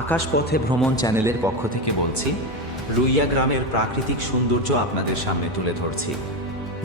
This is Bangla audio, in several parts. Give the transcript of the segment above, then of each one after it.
আকাশপথে ভ্রমণ চ্যানেলের পক্ষ থেকে বলছি, রুইয়া গ্রামের প্রাকৃতিক সৌন্দর্য আপনাদের সামনে তুলে ধরছি।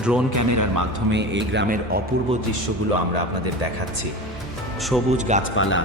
ড্রোন ক্যামেরার মাধ্যমে এই গ্রামের অপূর্ব দৃশ্যগুলো আমরা আপনাদের দেখাচ্ছি। সবুজ গাছপালা,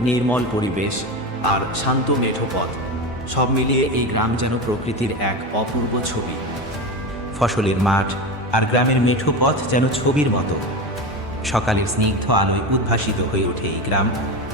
নির্মল পরিবেশ আর শান্ত মেঠো পথ, সব মিলিয়ে এই গ্রাম যেন প্রকৃতির এক অপূর্ব ছবি। ফসলের মাঠ আর গ্রামের মেঠো পথ যেন ছবির মতো। সকালের স্নিগ্ধ আলোয় উদ্ভাসিত হয়ে ওঠে এই গ্রাম।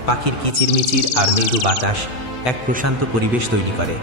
পাখির কিচিরমিচির আর মৃদু বাতাস এক প্রশান্ত পরিবেশ তৈরি করে।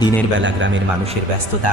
দিনের বেলা গ্রামের মানুষের ব্যস্ততা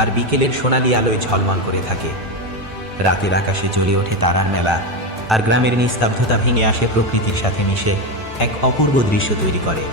আর বিকেলের সোনালি আলোয় ঝলমল করে থাকে। রাতের আকাশে জ্বলে ওঠে তারার মেলা, আর গ্রামের নিস্তব্ধতা ভেঙে আসে প্রকৃতির সাথে মিশে এক অপূর্ব দৃশ্য তৈরি করে।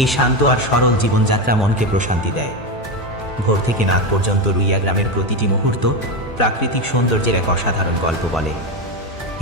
এই শান্ত আর সরল জীবনযাত্রা মনকে প্রশান্তি দেয়। ভোর থেকে রাত পর্যন্ত রুইয়া গ্রামের প্রতিটি মুহূর্ত প্রাকৃতিক সৌন্দর্যের এক অসাধারণ গল্প বলে।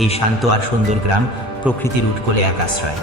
এই শান্ত আর সুন্দর গ্রাম প্রকৃতির উৎকোলে এক আশ্রয়।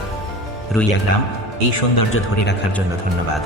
রুইয়া গ্রাম এই সৌন্দর্য ধরে রাখার জন্য ধন্যবাদ।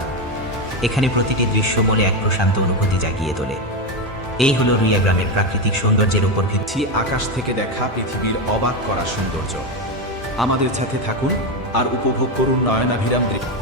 এখানে প্রতিটি দৃশ্য মনে এক প্রশান্ত অনুভূতি জাগিয়ে তোলে। এই হলো রুইয়া গ্রামের প্রাকৃতিক সৌন্দর্যের উপর ভিত্তি আকাশ থেকে দেখা পৃথিবীর অবাক করা সৌন্দর্য। আমাদের সাথে থাকুন আর উপভোগ করুন নয়নাভিরাম দৃশ্য।